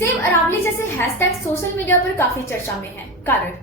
Save Aravalli जैसे hashtag social media पर काफी चर्चा में है। कारण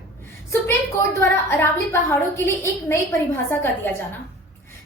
सुप्रीम कोर्ट द्वारा अरावली पहाड़ों के लिए एक नई परिभाषा का दिया जाना,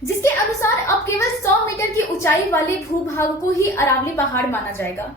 जिसके अनुसार अब केवल 100 मीटर की ऊंचाई वाले भूभाग को ही अरावली पहाड़ माना जाएगा।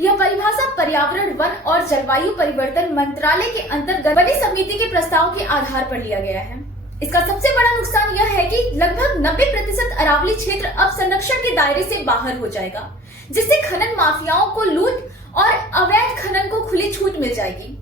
यह परिभाषा पर्यावरण, वन और जलवायु परिवर्तन मंत्रालय के अंतर्गत बनी समिति के प्रस्ताव के आधार पर लिया गया है। इसका सबसे बड़ा नुकसान यह है कि लगभग 90% अरावली क्षेत्र अब संरक्षण के दायरे से बाहर हो जाएगा, जिससे खनन माफियाओं को लूट और अवैध खनन को खुली छूट मिल जाएगी।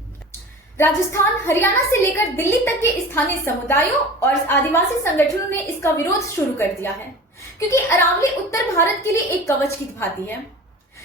राजस्थान, हरियाणा से लेकर दिल्ली तक के स्थानीय समुदायों और आदिवासी संगठनों ने इसका विरोध शुरू कर दिया है, क्योंकि अरावली उत्तर भारत के लिए एक कवच की भांति है।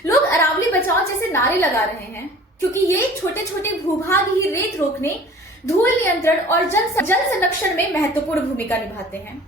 लोग अरावली बचाओ जैसे नारे लगा रहे हैं, क्योंकि ये छोटे छोटे भूभाग ही रेत रोकने, धूल नियंत्रण और जल संरक्षण में महत्वपूर्ण भूमिका निभाते हैं।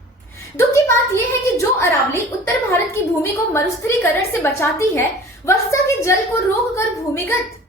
दुख की बात यह है कि जो अरावली उत्तर भारत की भूमि को मरुस्थलीकरण से बचाती है, वर्षा के जल को रोककर भूमिगत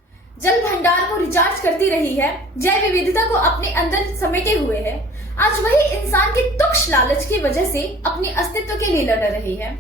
जल भंडार को रिचार्ज करती रही है, जैव विविधता को अपने अंदर समेटे हुए है, आज वही इंसान के तुच्छ लालच की वजह से अपने अस्तित्व के लिए लड़ रही है।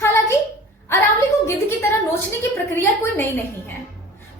हालांकि अरावली को गिद्ध की तरह नोचने की प्रक्रिया कोई नई नहीं है।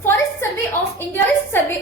फॉरेस्ट सर्वे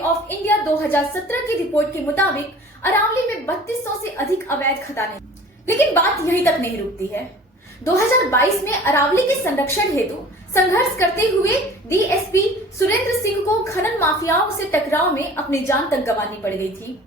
ऑफ इंडिया 2017 की रिपोर्ट के मुताबिक अरावली में 3200 से अधिक अवैध खदानें। लेकिन बात यहीं तक नहीं रुकती है। 2022 में अरावली के संरक्षण हेतु संघर्ष करते हुए डीएसपी सुरेंद्र सिंह को खनन माफियाओं से टकराव में अपनी जान तक गंवानी पड़ गई थी।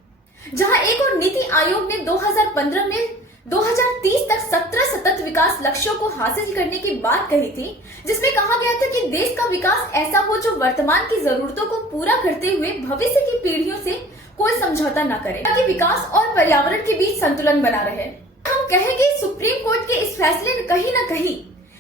जहां एक और नीति आयोग ने 2015 में 2030 तक 17 सतत विकास लक्ष्यों को हासिल करने की बात कही थी, जिसमें कहा गया था कि देश का विकास ऐसा हो जो वर्तमान की जरूरतों को पूरा करते हुए भविष्य की पीढ़ियों से कोई समझौता न करे, ताकि विकास और पर्यावरण के बीच संतुलन बना रहे। हम कहेंगे सुप्रीम कोर्ट के इस फैसले ने कहीं न कहीं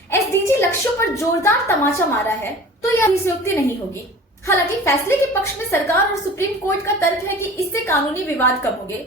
एसडीजी लक्ष्यों पर जोरदार तमाचा मारा है, तो यह अतिशयोक्ति नहीं होगी। हालांकि फैसले के पक्ष में सरकार और सुप्रीम कोर्ट का तर्क है कि इससे कानूनी विवाद कम होंगे।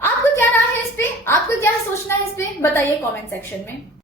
आपको क्या राय है इस पे? आपको क्या सोचना है इस पे? बताइए कमेंट सेक्शन में।